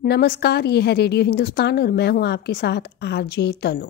नमस्कार, ये है रेडियो हिंदुस्तान और मैं हूँ आपके साथ आरजे तनु।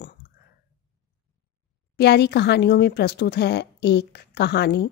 प्यारी कहानियों में प्रस्तुत है एक कहानी,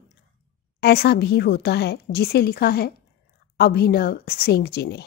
ऐसा भी होता है, जिसे लिखा है अभिनव सिंह जी ने।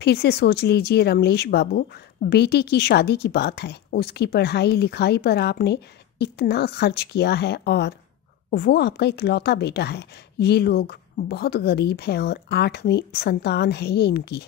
फिर से सोच लीजिए रमलेश बाबू, बेटे की शादी की बात है। उसकी पढ़ाई लिखाई पर आपने इतना खर्च किया है और वो आपका इकलौता बेटा है। ये लोग बहुत गरीब हैं और 8वीं संतान है ये इनकी।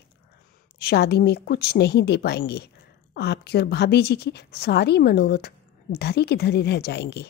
शादी में कुछ नहीं दे पाएंगे। आपकी और भाभी जी की सारी मनोरथ धरे के धरे रह जाएंगे।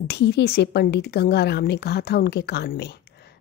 धीरे से पंडित गंगाराम ने कहा था उनके कान में,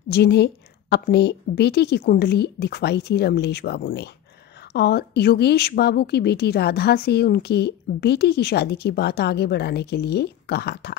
जिन्हें अपने बेटे की कुंडली दिखवाई थी रमलेश बाबू ने, और योगेश बाबू की बेटी राधा से उनके बेटे की शादी की बात आगे बढ़ाने के लिए कहा था।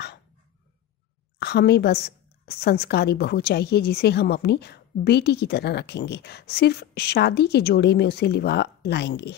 हमें बस संस्कारी बहू चाहिए जिसे हम अपनी बेटी की तरह रखेंगे। सिर्फ शादी के जोड़े में उसे लिवा लाएंगे।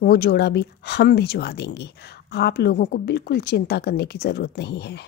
वो जोड़ा भी हम भिजवा देंगे। आप लोगों को बिल्कुल चिंता करने की ज़रूरत नहीं है।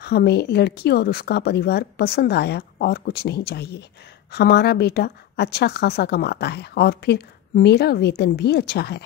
हमें लड़की और उसका परिवार पसंद आया और कुछ नहीं चाहिए। हमारा बेटा अच्छा खासा कमाता है और फिर मेरा वेतन भी अच्छा है।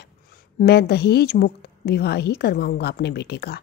मैं दहेज मुक्त विवाह ही करवाऊंगा अपने बेटे का।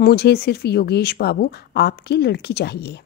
मुझे सिर्फ योगेश बाबू आपकी लड़की चाहिए।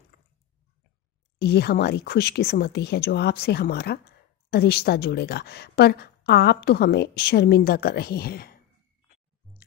ये हमारी खुशकिस्मती है जो आपसे हमारा रिश्ता जुड़ेगा, पर आप तो हमें शर्मिंदा कर रहे हैं।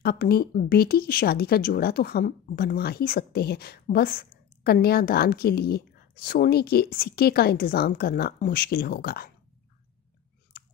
अपनी बेटी की शादी का जोड़ा तो हम बनवा ही सकते हैं, बस कन्यादान के लिए सोने के सिक्के का इंतज़ाम करना मुश्किल होगा।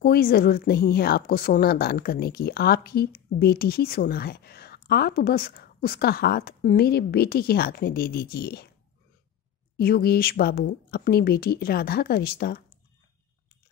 कोई ज़रूरत नहीं है आपको सोना दान करने की, आपकी बेटी ही सोना है। आप बस उसका हाथ मेरे बेटे के हाथ में दे दीजिए। योगेश बाबू अपनी बेटी राधा का रिश्ता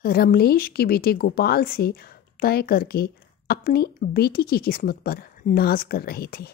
रमलेश के बेटे गोपाल से तय करके अपनी बेटी की किस्मत पर नाज कर रहे थे।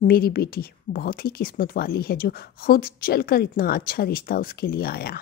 मेरी बेटी बहुत ही किस्मत वाली है जो खुद चलकर इतना अच्छा रिश्ता उसके लिए आया।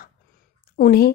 उन्हें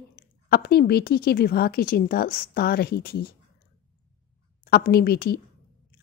अपनी बेटी के विवाह की चिंता सता रही थी।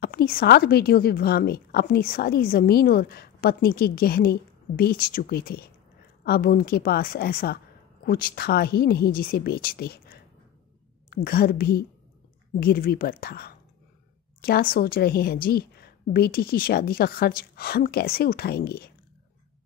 अपनी 7 बेटियों के विवाह में अपनी सारी ज़मीन और पत्नी के गहने बेच चुके थे। अब उनके पास ऐसा कुछ था ही नहीं जिसे बेचते। घर भी गिरवी पर था। क्या सोच रहे हैं जी? बेटी की शादी का खर्च हम कैसे उठाएंगे?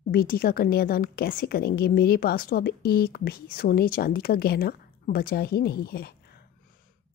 बेटी का कन्यादान कैसे करेंगे? मेरे पास तो अब एक भी सोने चांदी का गहना बचा ही नहीं है।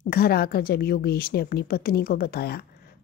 घर आकर जब योगेश ने अपनी पत्नी को बताया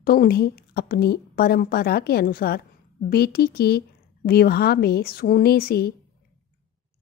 तो उन्हें अपनी परंपरा के अनुसार बेटी के विवाह में सोने से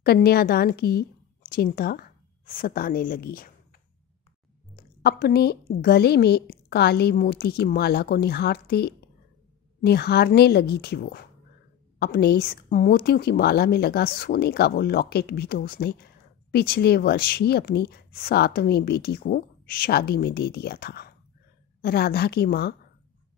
कन्यादान की चिंता सताने लगी। अपने गले में काले मोती की माला को निहारने लगी थी वो। अपने इस मोतियों की माला में लगा सोने का वो लॉकेट भी तो उसने पिछले वर्ष ही अपनी 7वीं बेटी को शादी में दे दिया था। राधा की माँ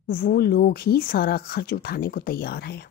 वो लोग ही सारा खर्च उठाने को तैयार हैं।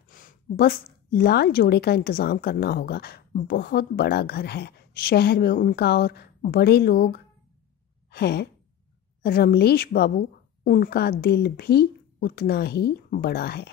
बस लाल जोड़े का इंतज़ाम करना होगा। बहुत बड़ा घर है शहर में उनका और बड़े लोग हैं। रमलेश बाबू, उनका दिल भी उतना ही बड़ा है।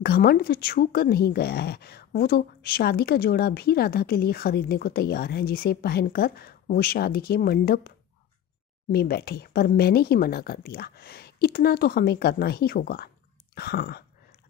घमंड तो छू कर नहीं गया है। वो तो शादी का जोड़ा भी राधा के लिए ख़रीदने को तैयार हैं, जिसे पहनकर वो शादी के मंडप में बैठे। पर मैंने ही मना कर दिया। इतना तो हमें करना ही होगा। हाँ,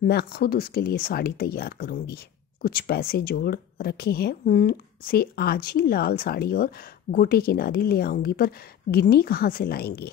मैं खुद उसके लिए साड़ी तैयार करूँगी। कुछ पैसे जोड़ रखे हैं, उनसे आज ही लाल साड़ी और गोटे किनारी ले आऊँगी। पर गिन्नी कहाँ से लाएंगे?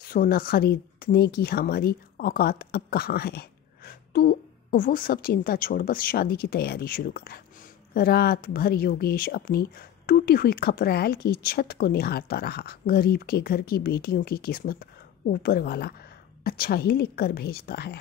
सोना खरीदने की हमारी औकात अब कहाँ है? तू वो सब चिंता छोड़, बस शादी की तैयारी शुरू कर। रात भर योगेश अपनी टूटी हुई खपरैल की छत को निहारता रहा। गरीब के घर की बेटियों की किस्मत ऊपर वाला अच्छा ही लिख कर भेजता है।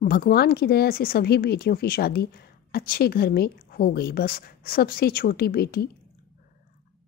भगवान की दया से सभी बेटियों की शादी अच्छे घर में हो गई। बस सबसे छोटी बेटी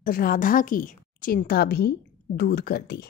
राधा की चिंता भी दूर कर दी।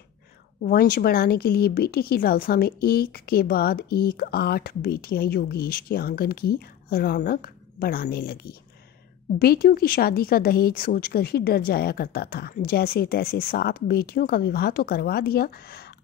वंश बढ़ाने के लिए बेटी की लालसा में एक के बाद एक 8 बेटियां योगेश के आंगन की रौनक बढ़ाने लगी। बेटियों की शादी का दहेज सोचकर ही डर जाया करता था। जैसे तैसे 7 बेटियों का विवाह तो करवा दिया।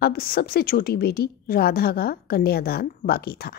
अब सबसे छोटी बेटी राधा का कन्यादान बाकी था।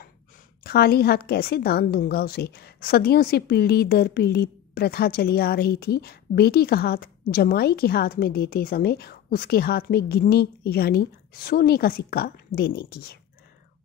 खाली हाथ कैसे दान दूंगा उसे? सदियों से पीढ़ी दर पीढ़ी प्रथा चली आ रही थी बेटी का हाथ जमाई के हाथ में देते समय उसके हाथ में गिन्नी यानी सोने का सिक्का देने की।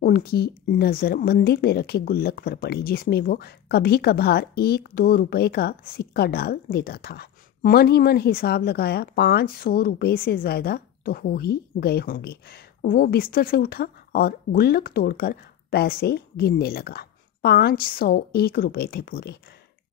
उनकी नज़र मंदिर में रखे गुल्लक पर पड़ी जिसमें वो कभी कभार 1-2 रुपए का सिक्का डाल देता था। मन ही मन हिसाब लगाया 500 रुपये से ज़्यादा तो हो ही गए होंगे। वो बिस्तर से उठा और गुल्लक तोड़कर पैसे गिनने लगा। 501 रुपये थे पूरे।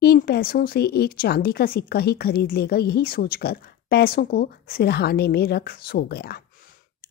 इन पैसों से एक चांदी का सिक्का ही खरीद लेगा, यही सोचकर पैसों को सिरहाने में रख सो गया।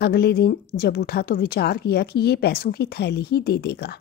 अगले दिन जब उठा तो विचार किया कि ये पैसों की थैली ही दे देगा।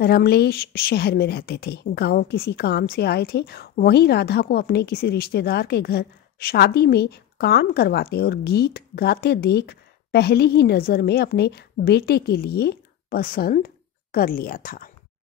रमलेश शहर में रहते थे, गांव किसी काम से आए थे। वहीं राधा को अपने किसी रिश्तेदार के घर शादी में काम करवाते और गीत गाते देख पहली ही नज़र में अपने बेटे के लिए पसंद कर लिया था।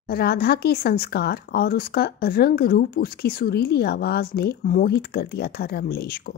राधा के संस्कार और उसका रंग रूप, उसकी सुरीली आवाज़ ने मोहित कर दिया था रमलेश को।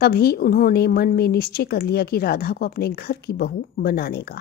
तभी उन्होंने मन में निश्चय कर लिया कि राधा को अपने घर की बहू बनाने का।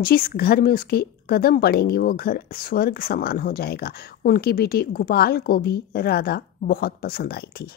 जिस घर में उसके कदम पड़ेंगे वो घर स्वर्ग समान हो जाएगा। उनके बेटे गोपाल को भी राधा बहुत पसंद आई थी।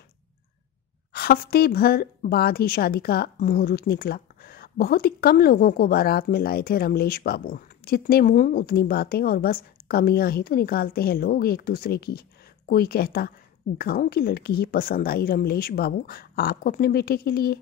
हफ्ते भर बाद ही शादी का मुहूर्त निकला। बहुत ही कम लोगों को बारात में लाए थे रमलेश बाबू। जितने मुंह उतनी बातें, और बस कमियां ही तो निकालते हैं लोग एक दूसरे की। कोई कहता, गांव की लड़की ही पसंद आई रमलेश बाबू आपको अपने बेटे के लिए।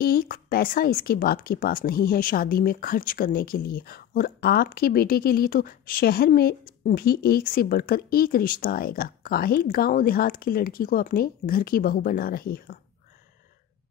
एक पैसा इसके बाप के पास नहीं है शादी में खर्च करने के लिए, और आपके बेटे के लिए तो शहर में भी एक से बढ़कर एक रिश्ता आएगा। काहे गांव देहात की लड़की को अपने घर की बहू बना रही हो।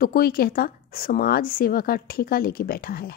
तो कोई कहता, समाज सेवा का ठेका लेके बैठा है।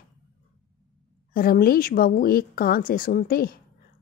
रमलेश बाबू एक कान से सुनते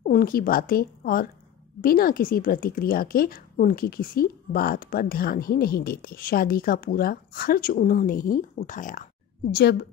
उनकी बातें और बिना किसी प्रतिक्रिया के उनकी किसी बात पर ध्यान ही नहीं देते। शादी का पूरा खर्च उन्होंने ही उठाया। जब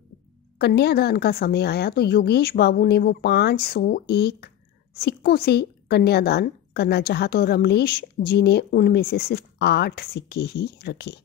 कन्यादान का समय आया तो योगेश बाबू ने वो 501 सिक्कों से कन्यादान करना चाहा तो रमलेश जी ने उनमें से सिर्फ 8 सिक्के ही रखे।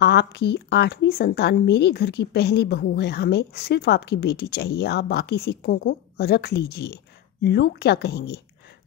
आपकी 8वीं संतान मेरे घर की पहली बहू है, हमें सिर्फ आपकी बेटी चाहिए, आप बाकी सिक्कों को रख लीजिए। लोग क्या कहेंगे।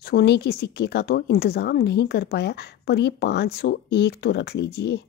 सोने के सिक्के का तो इंतज़ाम नहीं कर पाया, पर ये 501 तो रख लीजिए।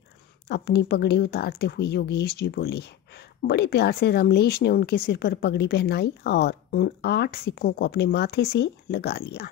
अपनी पगड़ी उतारते हुए योगेश जी बोले। बड़े प्यार से रमलेश ने उनके सिर पर पगड़ी पहनाई और उन 8 सिक्कों को अपने माथे से लगा लिया।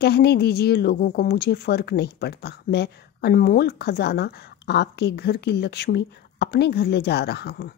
कहने दीजिए लोगों को, मुझे फ़र्क नहीं पड़ता। मैं अनमोल खजाना आपके घर की लक्ष्मी अपने घर ले जा रहा हूँ।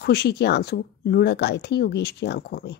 खुशी के आंसू लुढ़क आए थे योगेश की आंखों में।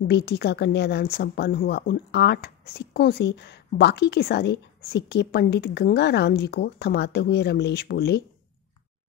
बेटी का कन्यादान संपन्न हुआ। उन 8 सिक्कों से बाकी के सारे सिक्के पंडित गंगाराम जी को थमाते हुए रमलेश बोले,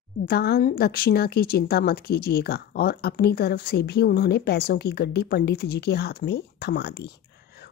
दान दक्षिणा की चिंता मत कीजिएगा। और अपनी तरफ से भी उन्होंने पैसों की गड्डी पंडित जी के हाथ में थमा दी।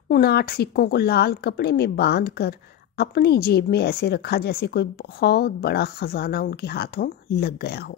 उन 8 सिक्कों को लाल कपड़े में बांध कर अपनी जेब में ऐसे रखा जैसे कोई बहुत बड़ा खजाना उनके हाथों लग गया हो।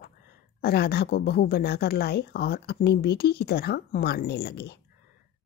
राधा को बहू बनाकर लाए और अपनी बेटी की तरह मानने लगे।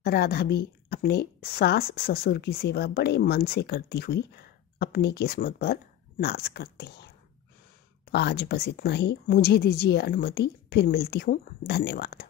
राधा भी अपने सास ससुर की सेवा बड़े मन से करती हुई अपनी किस्मत पर नाज करती है। तो आज बस इतना ही। मुझे दीजिए अनुमति, फिर मिलती हूँ। धन्यवाद।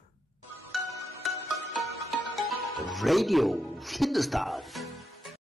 रेडियो हिंदुस्तान